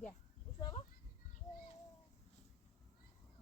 Gel. Uçağa bak.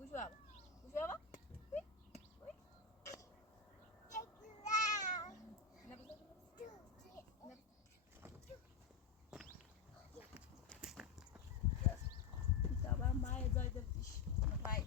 Uçağa bak. Uçağa bak. Tamam, baie zai de fish. Baie.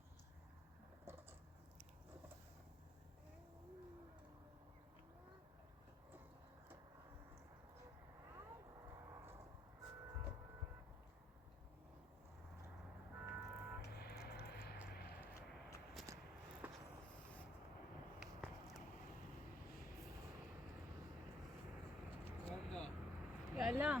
يلا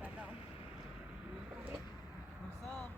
سلام مساء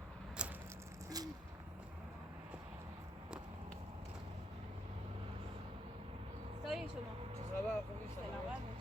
چطوری شما؟ چه خبر؟ خوبی؟ سلامت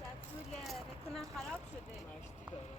کپسول بکنن خراب شده مشتی داره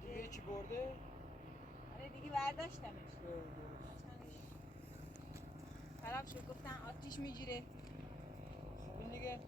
دیگه چی برده؟ آره دیگه برداشتمش خراب شد گفتن آتیش میگیره خوبی دیگه؟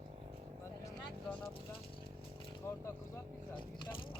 من دیگه اینجا نبودم کار تا کجا پیش رد دیگه تموم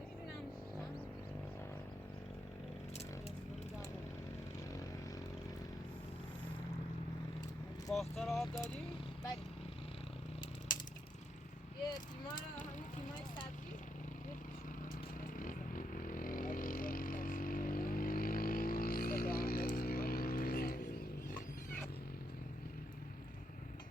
نمیدونم باختر آب دادی؟ بله یه تیمار همین تیمای سبزی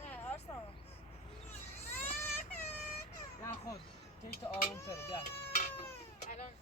نه آرسان نه خود تیش تا آروم تره بیا الان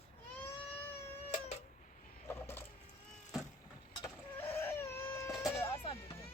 آرسان بکن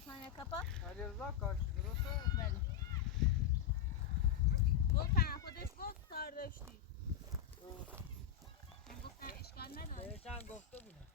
اصلا یک کپا؟ علیرضا کاشتی درسته؟ بله گفتن خودش گفت کار داشتی من گفتم اشکال نداره بهشم گفته بودم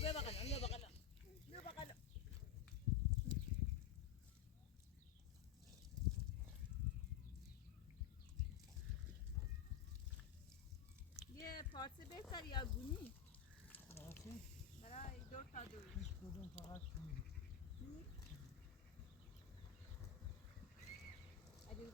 بیا بقلا بیا بقلا بیا بقلا یه پارچه بهتر یا گونی پارچه؟ برای دور تا دور هیچ کدوم فقط گونی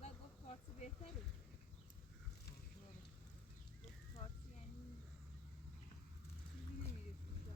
بعد گفت فارسی بهتره. گفت فارسی یعنی چیزی نمیرسه اینجا.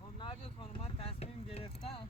خب نرجس خانم من تصمیم گرفتم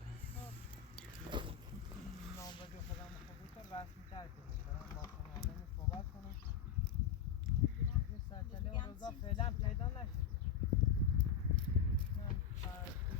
نامزدی خودم خودت رسمی تر کنم برم با خانواده‌مو صحبت کنم این سرچله و روزا فعلا پیدا نشد من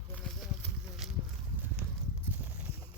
به نظرم تو زمینم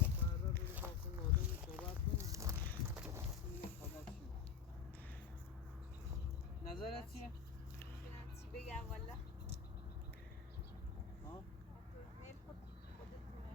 ما فردا بریم با خانواده‌مو صحبت کنیم ببینیم خدا چی میگه. نظرت چیه؟ نمیدونم چی بگم والا. ها؟ میل خودتونه.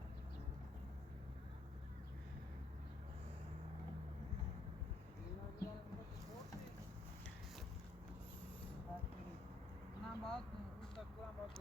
اونم باید اون تکورم باید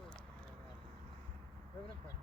ببرم پایین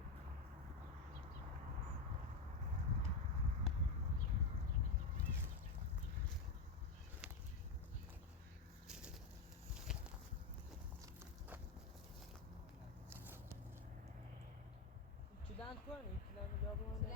چیدن کنی؟ چیدن بیا بمانه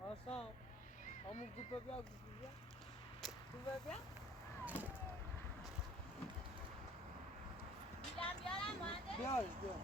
آسان همون گوپه بیا گوپه بیا دیدم بیارم مهندس. بیارش بیار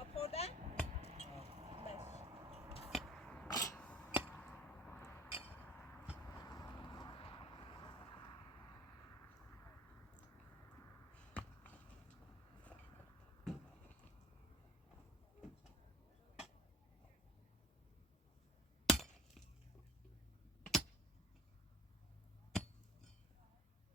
آب خوردن؟ بس.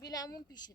بیلمون پیشته.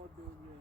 با دوله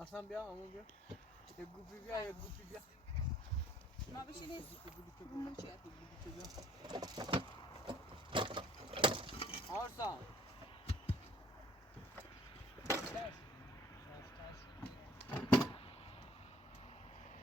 اصلا بیا همون بیا یه گوپی بیا یه گوپی بیا ما بشینید یه گوپی بیا اون چیه؟ یه گوپی بیا آرسان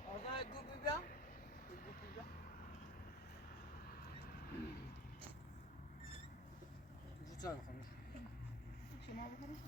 آرسان یه گوپی بیا یه گوپی بیا چی چای میخوام شما بخورید؟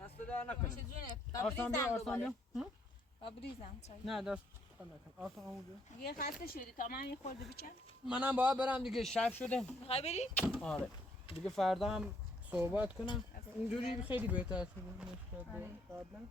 دست در باشه نکنه جونه آرسان بیا آرسان بیا بریزم چای نه دست نکن آرسان همون بیا یه خسته شدی تا من یه خورده بچم منم باید برم دیگه شب شده میخوای بری؟ آره دیگه فردا هم صحبت کنم اینجوری خیلی بهتر شده نسبت به قبلا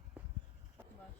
باش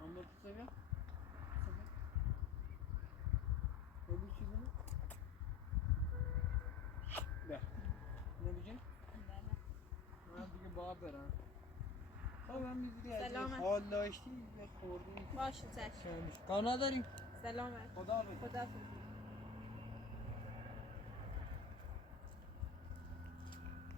هم دو پیسه بیا بگو چی بینه بیا نمیجی؟ من دیگه باید برم خب هم میزیدی از این سلامت. حال داشتی یه خوردی باشه چشم کمیش کار نداری؟ سلامت خدا بگی خدا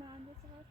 من دو ساعت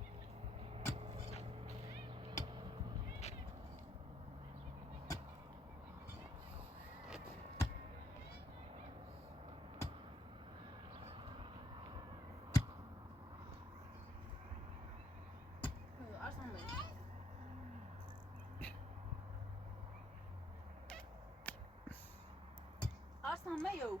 Arsan med jo.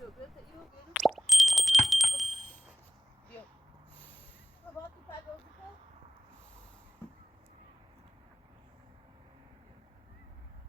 Jo, vet du, jo. Vad var det för dag på?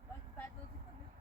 Vad är det för dag på?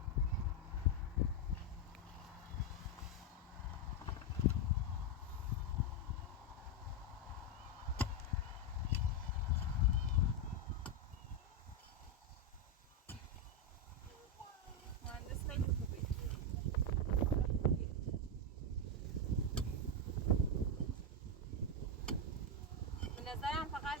نظرم فقط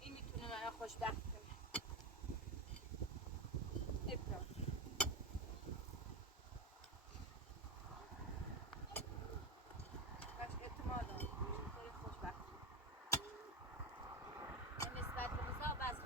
این میتونه منو خوشبخت کنه. ابرام باش اعتماد دارم خیلی خوشبخت من نسبت به رضا بس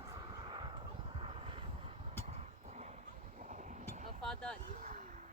وفاداری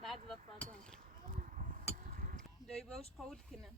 مرد وفادار دایی باش قول کنه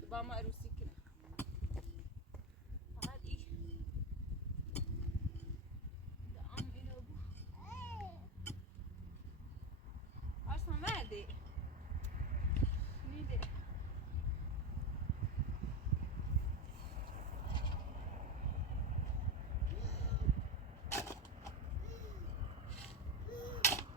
که با ما عروسی کنه فقط این دعام اینو بو آرسان مرده نیده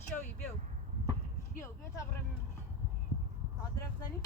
شوی بیو تا برم تا درف زنی